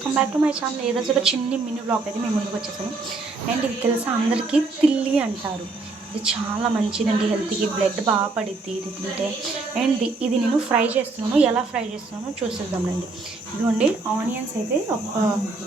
Welcome back to my channel. ఈ రోజు ఒక చిన్ని మినీ బ్లాగ్ అయితే మేము ముందుకు వచ్చేసాను. అండ్ ఇది తెలుసా అందరికీ తిల్లి అంటారు. ఇది చాలా మంచిదండి హెల్త్కి, బ్లడ్ బాగా పడిద్ది ఇది తింటే. అండ్ ఇది నేను ఫ్రై చేస్తున్నాను. ఎలా ఫ్రై చేస్తున్నానో చూసేద్దామండి. ఇదిగోండి ఆనియన్స్ అయితే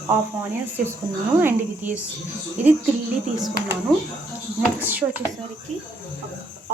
హాఫ్ ఆనియన్స్ తీసుకున్నాను. అండ్ ఇది తిల్లి తీసుకున్నాను. నెక్స్ట్ వచ్చేసరికి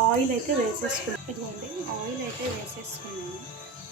ఆయిల్ అయితే వేసేసుకున్నాను. ఇదిగోండి ఆయిల్ అయితే వేసేసుకున్నాను.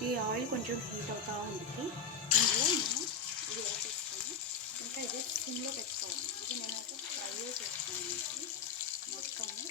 ఈ ఆయిల్ కొంచెం హీట్ అవుతూ ఉంటుంది. ఇందులో మనం ఇది వేసేస్తాను. ఇంకా ఇది సిమ్లో పెట్టుకోవాలి. ఇది నేనైతే ఫ్రై చేస్తాను మొత్తము.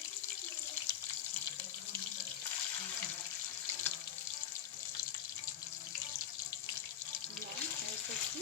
ఇలా వేసేసి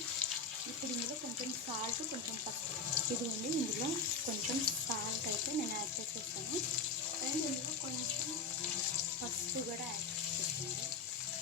ఇప్పుడు ఇందులో కొంచెం సాల్ట్, కొంచెం పసుపు. ఇది ఉంది ఇందులో కొంచెం సాల్ట్ అయితే నేను యాడ్ చేసేస్తాను. అండ్ ఇందులో కొంచెం పసుపు కూడా యాడ్ చేసేస్తాను.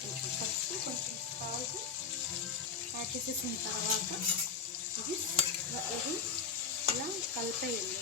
కొంచెం పసుపు, కొంచెం సాల్ట్ యాడ్ చేసేసిన తర్వాత ఇది ఇలా కలిపేయండి.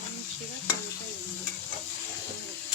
మంచిగా కలిపేయండి.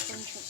కొంచెం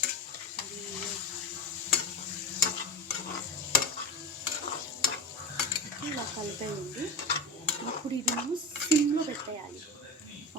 ఇలా కలిపేయండి. ఇప్పుడు ఇది మనం సిమ్లో పెట్టేయాలి.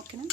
ఓకేనా?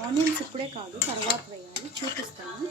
ఆనియన్స్ ఇప్పుడే కాదు, తర్వాత వేయాలి, చూపిస్తాను.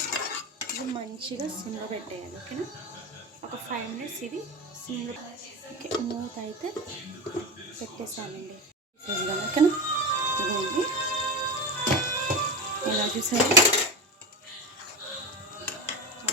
ఇది మంచిగా సిమ్లో పెట్టేయాలి. ఓకేనా? ఒక 5 minutes ఇది సిమ్లో. ఓకే, మూత అయితే పెట్టేసానండి. ఓకేనా? ఇదండి ఇలా చూసారు,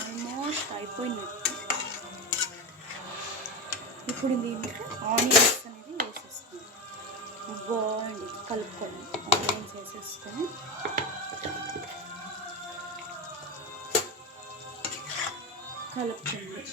ఆల్మోస్ట్ అయిపోయినట్టు. ఇప్పుడు దీంట్లో ఆనియన్స్ అనేది వేసేసుకుంటాం. బాగుంది కలుపుకోండి. ఆనియన్స్ వేసేసుకొని కలుపుతుంది.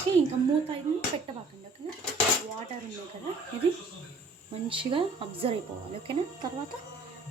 ఓకే, ఇంకా మూత ఇది పెట్టబాకండి. ఓకేనా? వాటర్ ఉన్నాయి కదా, ఇది మంచిగా అబ్జర్వ్ అయిపోవాలి. ఓకేనా? తర్వాత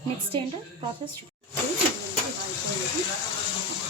నెక్స్ట్ ఏంటో ప్రాసెస్ అయిపోయింది.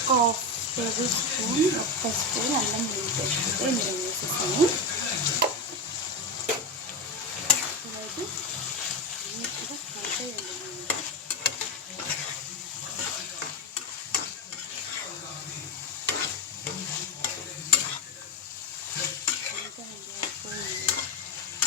హాఫ్ టేబుల్ స్పూన్, ఒక్క స్పూన్ అల్లం వెల్లుల్లి పేస్ట్ ఇందులో వేసేసాను. ఇలాగే నీట్గా కలిపేయండి.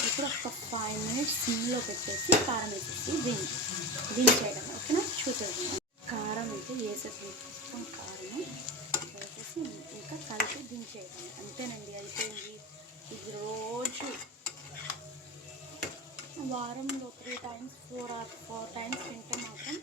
ఇప్పుడు ఒక 5 minutes సిమ్లో పెట్టేసి కారం వేసేసి దించేయడం. ఓకేనా? చూసేద్దాం. కారం అయితే వేసేసి కారం వేసేసి ఇంకా కలిపి దించేయడం. అంతేనండి, అయిపోయింది. ఇది రోజు వారంలో 3 times 4 times తింటే మాత్రం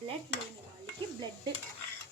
బ్లడ్ లేని వాళ్ళకి బ్లడ్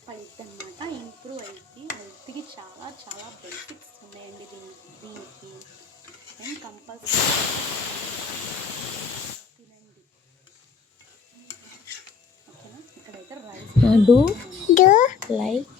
పడిద్ది అనమాట. ఇంప్రూవ్ అయ్యిద్ది. హెల్త్కి చాలా చాలా బెనిఫిట్స్ ఉన్నాయండి దీనికి. అండ్ కంపల్సరీ తినండి. ఓకేనా? ఇక్కడైతే rice do like,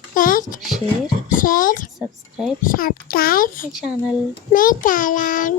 share, subscribe my channel.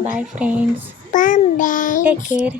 Bye friends. Bye. Take care.